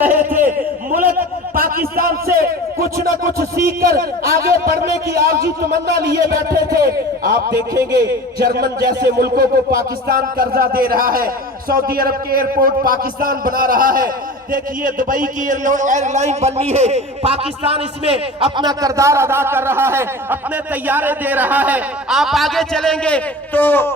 रहे थे। मुल्क पाकिस्तान से कुछ न कुछ सीख कर आगे बढ़ने की आरज़ू तमन्ना लिए बैठे थे। आप देखेंगे जर्मन जैसे मुल्कों को पाकिस्तान कर्जा दे रहा है, सऊदी अरब के एयरपोर्ट पाकिस्तान बना रहा है। देखिए दुबई की एयरलाइन बननी है, पाकिस्तान इसमें अपना किरदार अदा कर रहा है, अपने तैयारे दे रहा है। आप आगे चलेंगे तो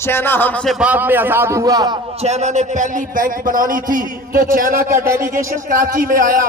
चाइना हमसे बाद में आजाद हुआ। चाइना ने पहली बैंक बनानी थी तो चाइना का डेलीगेशन कराची में आया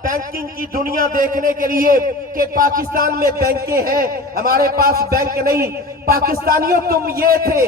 बैंकिंग की दुनिया देखने के लिए कि पाकिस्तान में बैंकें हैं, हमारे पास बैंक नहीं। पाकिस्तानियों तुम ये थे,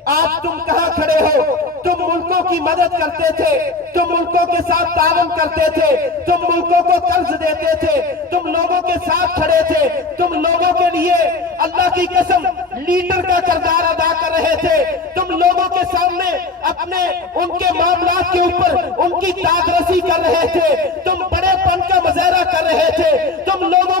आज तुम कहां खड़े हो? तुम मुल्कों की मदद करते थे, तुम मुल्कों के साथ तावन करते थे, तुम मुल्कों को कर्ज देते थे, तुम लोगों के साथ खड़े थे, तुम लोगों के लिए अल्लाह की कसम लीडर का किरदार अदा कर रहे थे। तुम लोगों के सामने अपने उनके मामलात के ऊपर उनकी ताकरसी कर रहे थे, तुम बड़ेपन का मुजाहरा कर रहे थे, तुम लोगों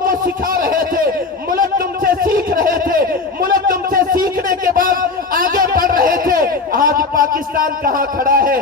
को सिखा रहे थे। मुल्क तुमसे सीख रहे थे, मुल्क तुमसे सीखने के बाद आगे बढ़ रहे थे। आज पाकिस्तान कहां खड़ा है?